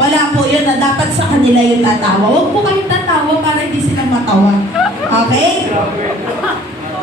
Wala po yun na dapat sa kanila yung tatawa. Huwag po kayong tatawa para hindi sila matawa. Okay?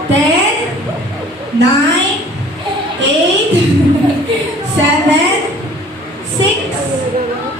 10, 9, 8, 7, 6,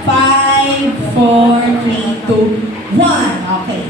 5, 4, 3, 2, 1. Okay.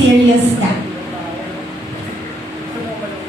Serious na.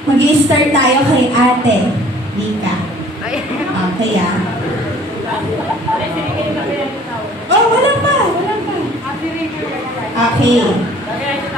Mag-i-start tayo kay Ate Rika. Okay, ah. Oh, wala pa. Okay.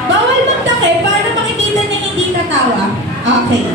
Bawal magtakip para makikita na hindi tatawa. Okay.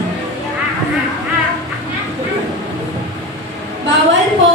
Bawal po.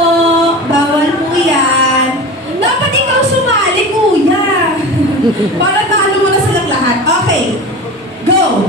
Bawal po yan. Dapat ikaw sumali, kuya. Para talo mo na silang lahat. Okay. Go.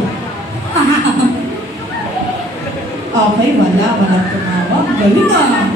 Okay, wala. Walang tumawa. Galing ah.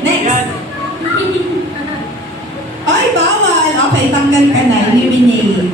Next. Ay, bawal. Okay, tanggal ka na. Eliminate.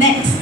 Next.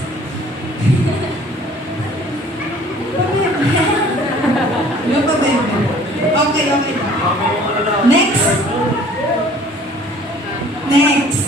Ano pa ba? Okay. Next. Next.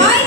Ay!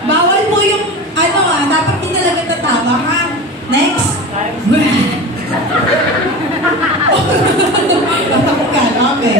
Bawal po yung, dapat hindi talaga tatawa ha. Next. Tanggal, okay.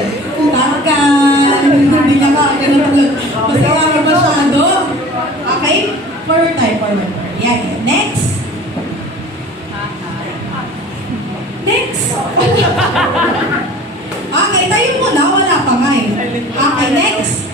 Tanggal. Hindi na ka, basta ka masyado. Okay? Forward tayo. Yan. Next. Next. Okay, tayo muna. Wala pa nga eh. Okay, next.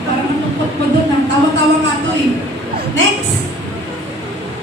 Parang matungkot mo doon. Ang tawa-tawa nga to eh. Next.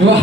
Wah.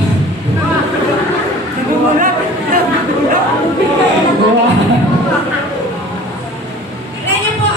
Tignan niyo po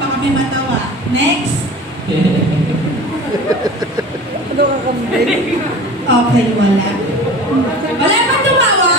baka may matawa. Next. Okay, wala. Wala pa tumawa?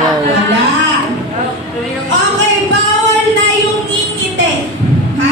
Wala. Okay, bawal na yung ngingiti.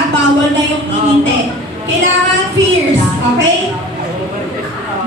Bawal na yung ngingiti. Kailangan fierce, okay?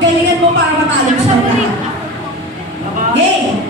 Galingan mo para matalo sa lahat. Game!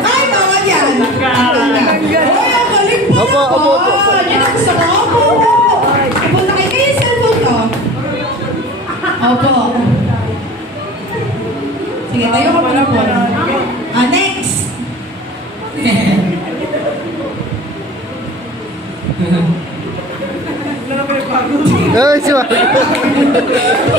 Ay, bawal yan! Oy, ang galing po na po! Yan ang gusto ko. Opo, nakikita yung cellphone ko. Opo. Sige, tayo ka pala po. Next! Ay, siya.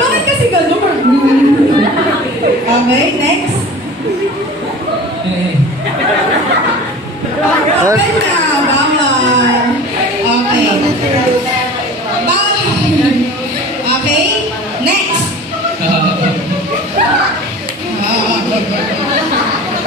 Bakit kasi gano'n? Okay, next. Okay na, bawal. Okay. Bawal. Okay, next.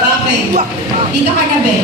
Okay. Dito ka na, be.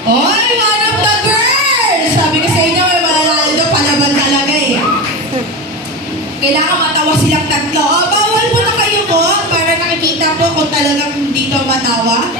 Oy, one of the girls! Sabi ko sa inyo, may malalalo doon, palaban talaga eh. Kailangan matawa silang tatlo. Bawal po na kayo po para nakikita po kung talagang dito matawa.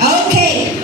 Okay.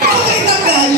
Okay, tanggal.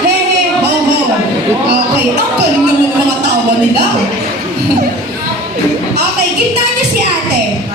He, ho, ho. Okay, ang galing naman ng mga tawa nila. Okay, gitna niyo si ate.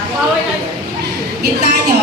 Gitna niyo.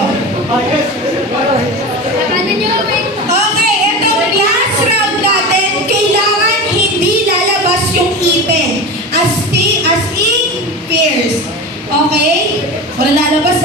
Okay, itong last round natin, kailangan hindi lalabas yung ipin. As in, fierce. Okay? Wala lalabas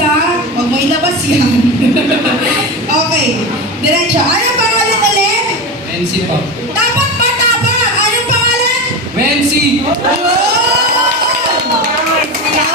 Huwag mo ilabas yan. Okay. Diretso. Anong pangalan ulit? Mensi po. Dapat matapang. Anong pangalan? Mensi!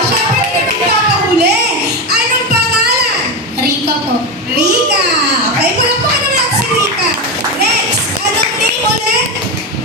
Siyempre, hindi magpapahuli. Anong pangalan? Rika po. Rika. Okay, palakpakan naman natin si Rika. Next. Anong name ulit?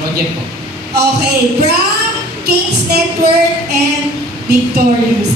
Roger po. Okay. From King's Network and Victorious.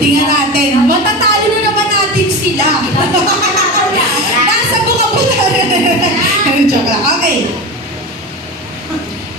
Tingnan natin. Matatalo na naman natin sila. Nasa vocabulary. Joke lang. Okay.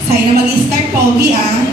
Sa'yo na mag-start, Pogi, ah.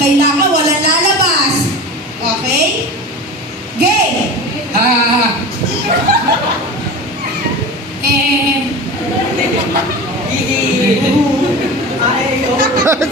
Kailangan walang lalabas. Okay? Game! Ha, ha, ha.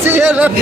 Siya lang.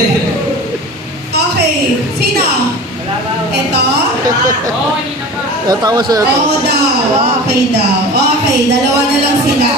Okay. Sino? Ito? Natawa siya. Oo daw. Okay daw. Okay, dalawa na lang sila.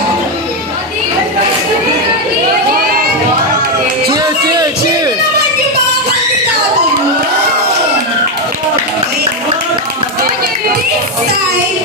Cheer, cheer, cheer. Hindi naman yung mga kandidato mo. Okay. This time,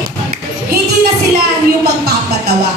hindi na sila yung magpapatawa.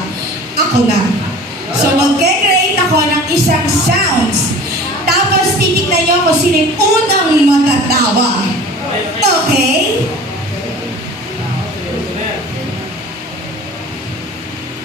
Ako na. So, mag-create ako ng isang sounds. Tapos, titignan nyo kung sino yung unang matatawa. Okay?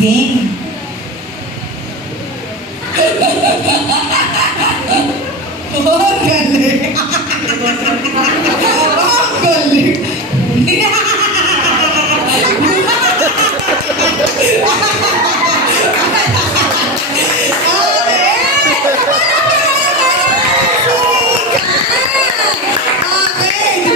Game.